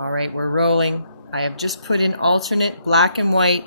All right, we're rolling. I have just put in alternate black and white.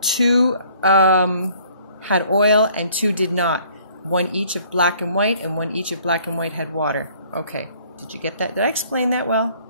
2 had oil and 2 did not. 1 each of black and white and 1 each of black and white had water. Okay, did you get that? Did I explain that well?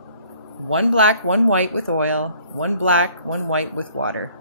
1 black, 1 white with oil, 1 black, 1 white with water.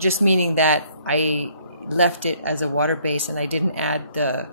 Just meaning that I left it as a water base and I didn't add the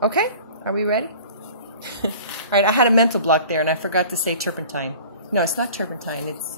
okay, are we ready? All right, I had a mental block there and I forgot to say turpentine. No, it's not turpentine, it's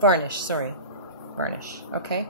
varnish, sorry. Varnish, okay?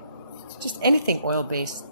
Just anything oil-based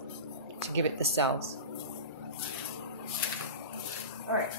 to give it the cells. All right.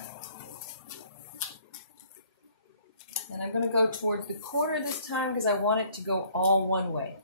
And I'm going to go towards the corner this time because I want it to go all one way.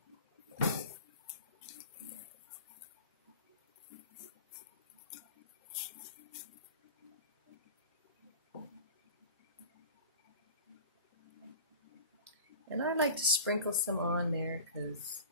And I like to sprinkle some on there just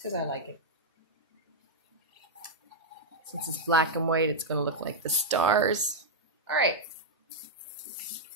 because I like it. Since it's black and white, it's going to look like the stars. All right.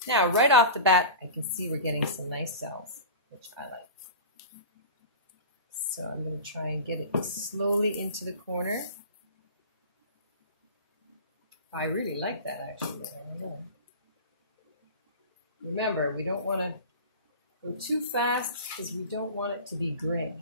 Now, right off the bat, I can see we're getting some nice cells, which I like. So I'm going to try and get it slowly into the corner. I really like that, actually. I don't know. Remember, we don't want to go too fast because we don't want it to be gray.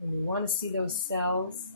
And we want to see those cells.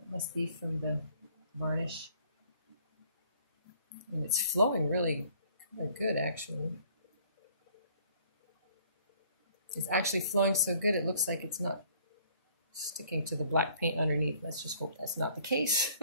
It must be from the varnish. And it's flowing really kind of good, actually. It's actually flowing so good it looks like it's not sticking to the black paint underneath. Let's just hope that's not the case.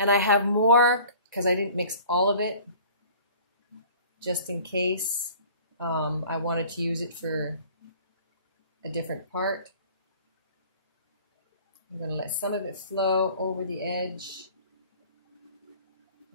And I have more because I didn't mix all of it just in case I wanted to use it for a different part. I'm going to let some of it flow over the edge.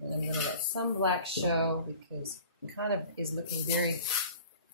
And I'm going to let some black show because it kind of is looking very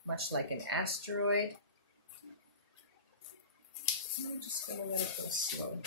much like an asteroid. I'm just going to let it go slow.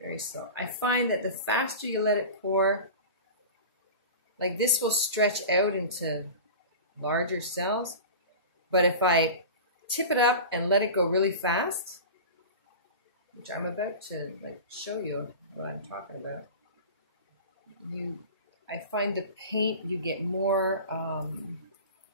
Very slow. I find that the faster you let it pour, like this will stretch out into larger cells. But if I tip it up and let it go really fast, which I'm about to show you what I'm talking about, I find the paint, you get more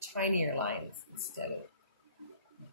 tinier lines instead of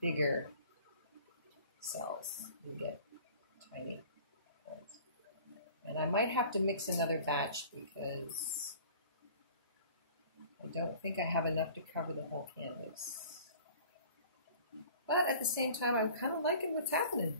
bigger cells. You get tiny ones. And I might have to mix another batch because I don't think I have enough to cover the whole canvas. But at the same time, I'm kind of liking what's happening.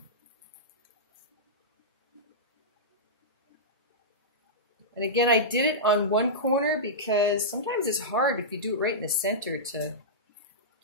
And again, I did it on one corner because sometimes it's hard if you do it right in the center to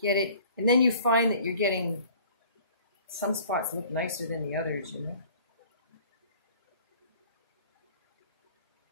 get it. And then you find that you're getting some spots look nicer than the others, you know.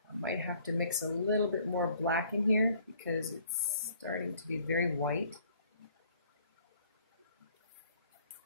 I might have to mix a little bit more black in here because it's starting to be very white.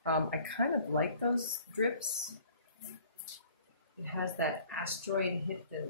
I kind of like those drips. It has that asteroid hit the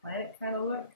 planet kind of look.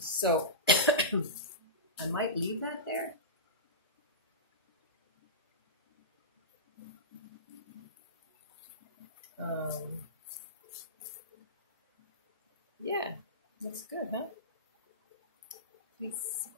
So I might leave that there. Yeah, looks good, huh? It's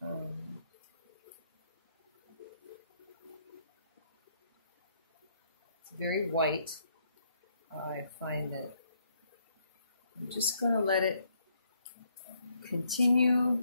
very white. I find that I'm just going to let it continue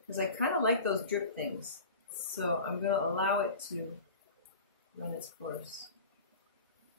because I kind of like those drip things. So I'm going to allow it to run its course.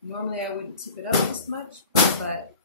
Normally I wouldn't tip it up this much, but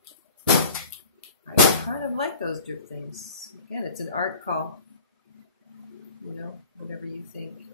I kind of like those drip things. Again, it's an art call. You know, whatever you think.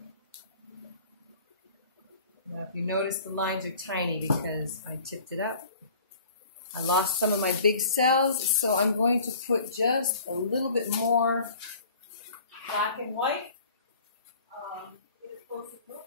You notice the lines are tiny because I tipped it up. I lost some of my big cells, so I'm going to put just a little bit more black and white. Get a closer look.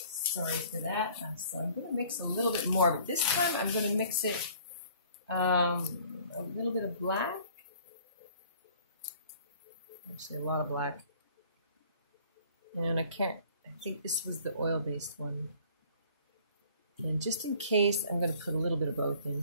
Sorry for that. So I'm going to mix a little bit more, but this time I'm going to mix it a little bit of black. Actually, a lot of black. And I think this was the oil-based one. And just in case, I'm going to put a little bit of both in.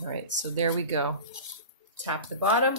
All right, so there we go. Tap the bottom.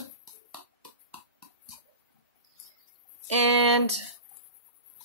And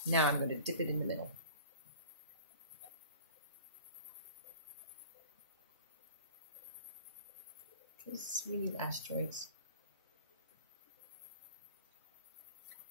now I'm going to dip it in the middle. Because we need asteroids.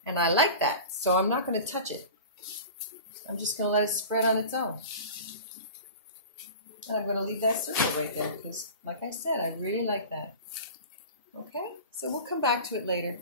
And I like that, so I'm not going to touch it. I'm just going to let it spread on its own. And I'm going to leave that circle right there because, like I said, I really like that. Okay? So we'll come back to it later.